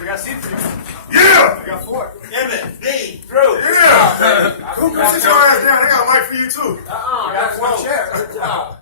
We got seats for you. Yeah! We got 4. Emmett, D, Drew. Yeah! Who can sit your ass down? They got a mic for you too. We got 1 chair. Good job.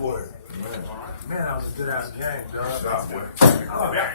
Boy. Man, that was a good ass game, dog. Good job, boy. Yeah.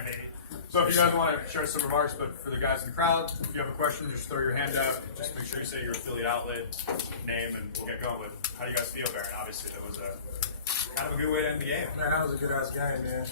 So if you guys want to share some remarks, but for the guys in the crowd, if you have a question, just throw your hand up. Just make sure you say your affiliate outlet, name, and we'll get going with how you guys feel, Baron. Obviously, that was a kind of a good way to end the game. Man, that was a good ass game, man.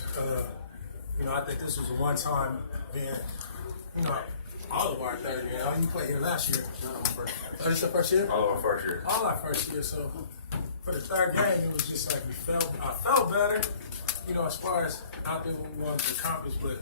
I think this was a one-time event. All of our third year. You played here last year. Oh, this your first year? All of our first year. All our first year. So for the third game, it was just like I felt better. As far as out there what we wanted to accomplish, but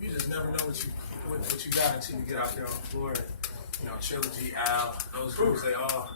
you just never know what you got until you get out there on the floor. And, Trilogy, Al, those groups, they all,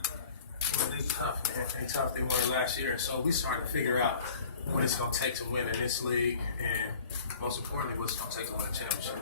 they tough, man. They tough. They won it last year. And so we started to figure out what it's going to take to win in this league, and most importantly, what it's going to take to win a championship.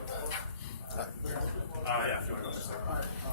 Yeah, if you want to go first.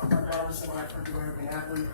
Mike Robertson, my African American athlete.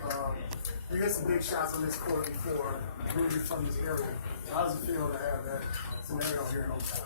You get some big shots on this court before, really from this area. How does it feel to have that scenario here in Oakland?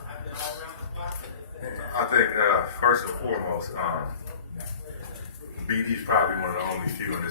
I think first and foremost, BD's probably one of the only few in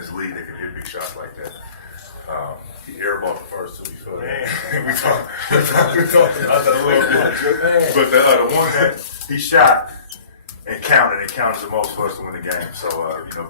this league that can hit big shots like that. He airballed the first two before that. we talked about that a little bit. But the one that he shot and counted the most for us to win the game. So,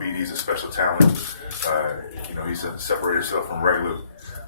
BD's a special talent. He's separated himself from regular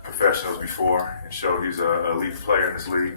professionals before and showed he's an elite player in this league,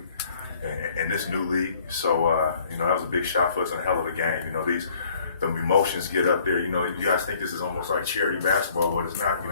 in this new league. So, that was a big shot for us and a hell of a game. The emotions get up there. You guys think this is almost like charity basketball, but it's not.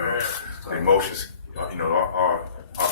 The emotions, our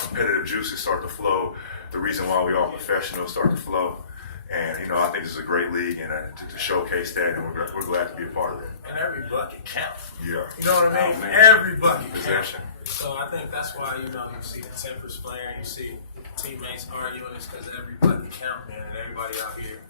competitive juices start to flow. The reason why we all professionals start to flow. And, I think this is a great league and to showcase that, and we're glad to be a part of it. And every bucket counts. Yeah. You know what I mean? Every bucket Possession. counts. So I think that's why, you see the tempers playing, you see teammates arguing, it's because every bucket counts, man, and everybody out here,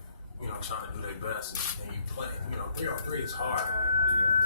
trying to do their best. And you play, 3-on-3 is hard.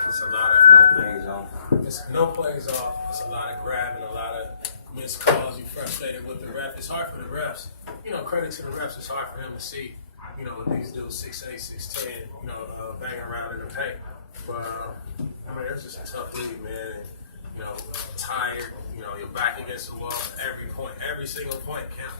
It's a lot of No plays off. It's no plays off. It's a lot of grabbing, a lot of missed calls. You frustrated with the ref. It's hard for the refs. Credit to the refs. It's hard for them to see, what these dudes 6'8", 6'10", banging around in the paint. But it's just a tough league, man. And, tired. You're back against the wall. Every point, every single point counts.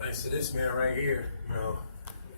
Thanks to this man right here.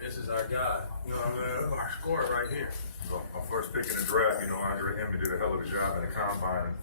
This is our guy. Our scorer right here. Well, my first pick in the draft, Andre Emmett did a hell of a job in the combine,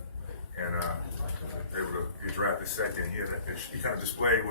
and able to get drafted second. He kind of displayed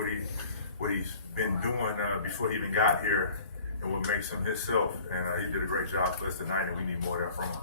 what he's been doing before he even got here, and what makes him himself. And he did a great job for us tonight, and we need more of that from him.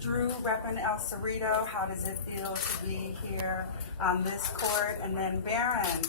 Drew, repping El Cerrito, how does it feel to be here on this court? And then Baron,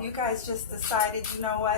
you guys just decided,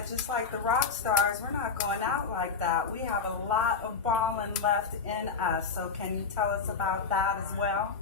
just like the rock stars, we're not going out like that. We have a lot of balling left in us. So can you tell us about that as well?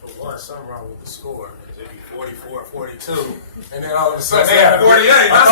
For one, something wrong with the score. It'd be 44-42, and then all of a sudden they had 48. I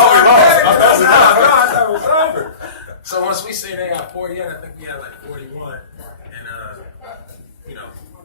thought it was over. So once we say they got 48, I think we had like 41. And,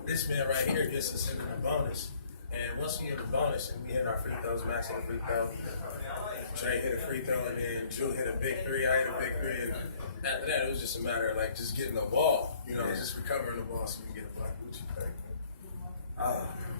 this man right here gets us into the bonus. And once we hit the bonus and we hit our free throws, Max hit a free throw, Trey hit a free throw, and then Drew hit a big three, I hit a big three. And after that, it was just a matter of just getting the ball, just recovering the ball so we can get a bucket.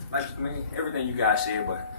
What you think? Everything you guys said, but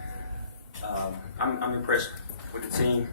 I'm impressed with the team.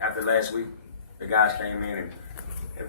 After last week, the guys came in and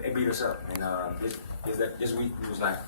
they beat us up. And this week, it was like,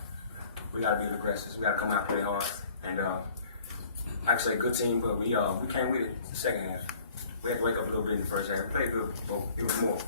we got to be aggressive. We got to come out and play hard. And like I say, good team, but we came with it the second half. We had to wake up a little bit in the first half. We played good, but it was more.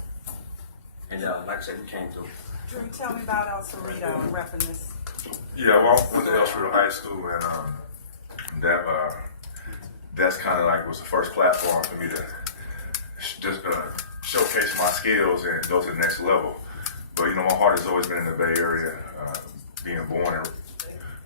And like I said, we came through. Drew, tell me about El Cerrito and repping this. Yeah, well, I went to El Cerrito High School, and that's kind of like was the first platform for me to just showcase my skills and go to the next level. But my heart has always been in the Bay Area. Being born and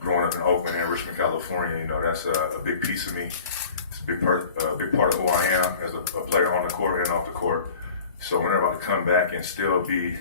growing up in Oakland and Richmond, California, that's a big piece of me. It's a big part of who I am as a player on the court and off the court. So whenever I come back and still be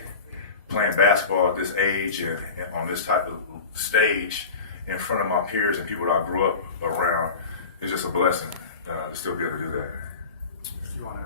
playing basketball at this age and on this type of stage in front of my peers and people that I grew up around, it's just a blessing to still be able to do that. If you want to.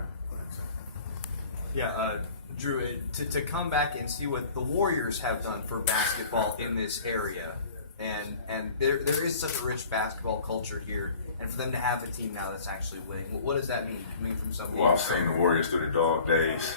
Yeah, Drew, to come back and see what the Warriors have done for basketball in this area, and there is such a rich basketball culture here, and for them to have a team now that's actually winning, what does that mean coming from somebody? Well, I've seen the Warriors through the dog days,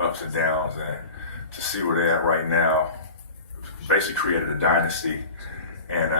ups and downs, and to see where they're at right now, basically created a dynasty, and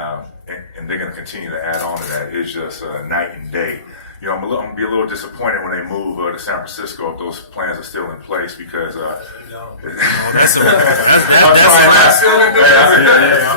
they're going to continue to add on to that. It's just night and day. You know, I'm going to be a little disappointed when they move to San Francisco if those plans are still in place because. That's I'm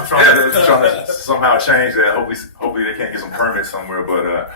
trying to somehow change that. Hopefully they can't get some permits somewhere, but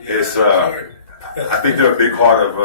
it's. I think they're a big part of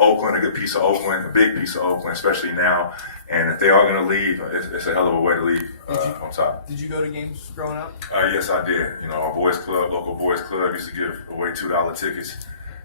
Oakland, a good piece of Oakland, a big piece of Oakland, especially now. And if they are going to leave, it's a hell of a way to leave on top. Did you go to games growing up? Yes, I did. You know, our boys club, local boys club, used to give away $2 tickets,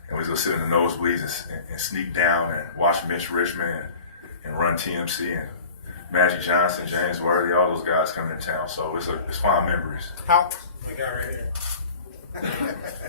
and we used to sit in the nosebleeds and sneak down and watch Mitch Richmond and Run TMC and Magic Johnson, James Worthy, all those guys coming in town. So it's fond memories. My guy right here.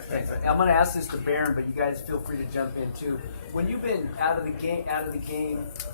Thanks. I'm going to ask this to Baron, but you guys feel free to jump in too. When you've been out of the game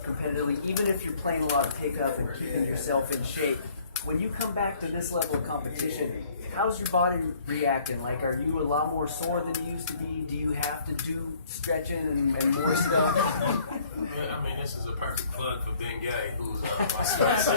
competitively, even if you're playing a lot of pickup and keeping yourself in shape, when you come back to this level of competition, how's your body reacting? Like, are you a lot more sore than you used to be? Do you have to do stretching and more stuff? I mean, this is a perfect plug for Ben Gay, who's my sponsor.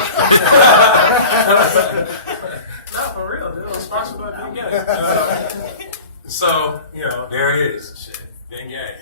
Not for real, dude. I'm sponsored by Ben Gay. So, you know, there it is. Shit, Ben Gay.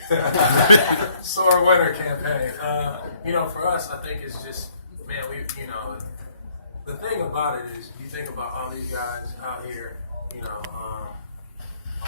Sore winter campaign. You know, for us, I think it's just, man, the thing about it is, you think about all these guys out here, you know,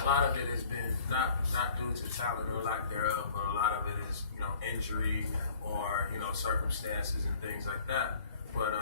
a lot of it has been not due to talent or lack thereof, but a lot of it is, you know, injury or, you know, circumstances and things like that. But,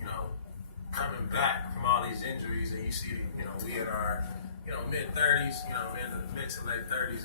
you know, coming back from all these injuries and you see, you know, we in our, you know, mid-30s, you know, in the mid to late 30s,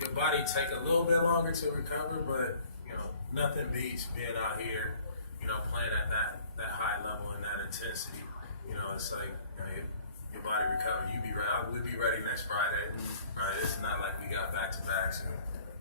your body take a little bit longer to recover, but, you know, nothing beats being out here, you know, playing at that high level and that intensity. You know, it's like, you know, your body recover. You be ready. We'll be ready next Friday. Right? It's not like we got back-to-backs in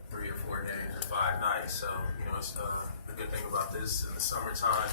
3 or 4 days or 5 nights. So, you know, it's the good thing about this in the summertime.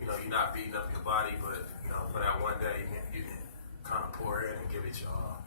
You know, you're not beating up your body, but, you know, for that one day, you can kind of pour in and give it your all.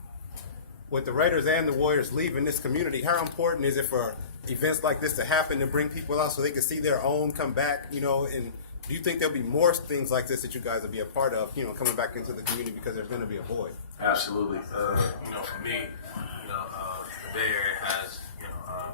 With the Raiders and the Warriors leaving this community, how important is it for events like this to happen to bring people out so they can see their own come back, you know, and do you think there'll be more things like this that you guys will be a part of, you know, coming back into the community because there's going to be a void? Absolutely. You know, for me, you know, the Bay Area has, you know, a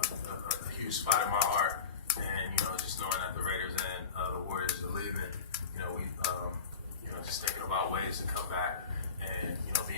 huge spot in my heart, and you know, just knowing that the Raiders and the Warriors are leaving, you know, we, you know, just thinking about ways to come back and you know, be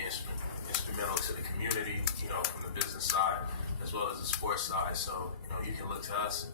instrumental to the community, you know, from the business side as well as the sports side. So you know, you can look to us,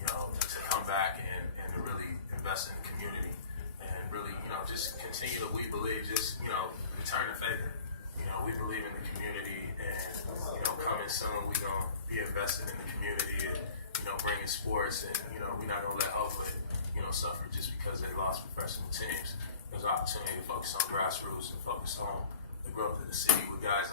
you know, to come back and to really invest in the community and really, you know, just continue to, we believe, just, you know, return the favor. You know, we believe in the community and, you know, coming soon, we're going to be invested in the community and, you know, bringing sports and, you know, we're not going to let Oakland, you know, suffer just because they lost professional teams. There's an opportunity to focus on grassroots and focus on the growth of the city with guys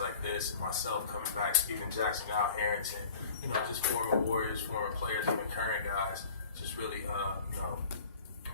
like this and myself coming back, Steven Jackson, Al Harrington, you know, just former Warriors, former players, even current guys, just really, you know,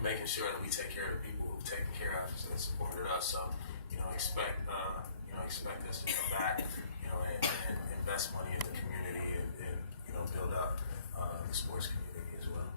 making sure that we take care of the people who've taken care of us and supported us. So, you know, expect us to come back, you know, and invest money in the community and you know, build up the sports community as well.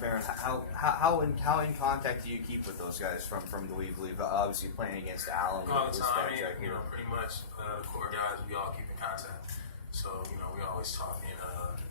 Baron, how in contact do you keep with those guys from the league? Obviously playing against Al and all the time. I mean, Jack, you know, pretty much the core guys, we all keep in contact. So, you know, we always talk and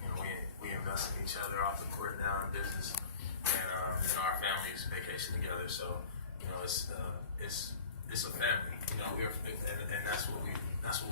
you know, we invest in each other off the court now in business. And you know, our families vacation together, so you know, it's a family. You know, and that's what we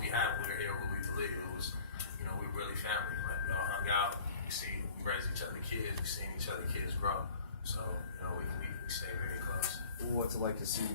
have. We're here. What we believe it was. You know, we really family. Like we all hung out. We raised each other kids. We've seen each other kids grow. So you know, we stay very close. What's it like to see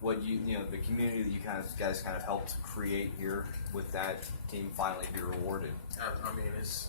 what you know the community that you guys kind of helped create here with that team finally be rewarded? I mean, it's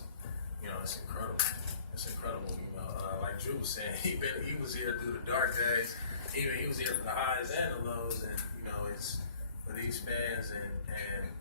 you know, it's incredible. It's incredible, you know. Like Drew was saying, he was here through the dark days. He was here for the highs and the lows, and you know, it's for these fans and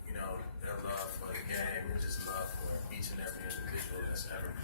you know, their love for the game and just love for each and every individual that's ever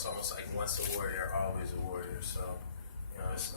it's almost like once a warrior, always a warrior. So, you know, it's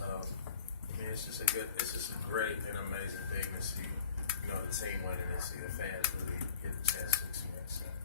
just a great and amazing thing to see, you know, the team winning and see the fans really get the chance to experience that.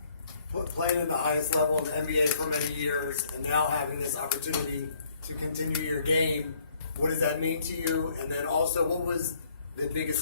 Playing in the highest level in the NBA for many years, and now having this opportunity to continue your game, what does that mean to you? And then also, what was the biggest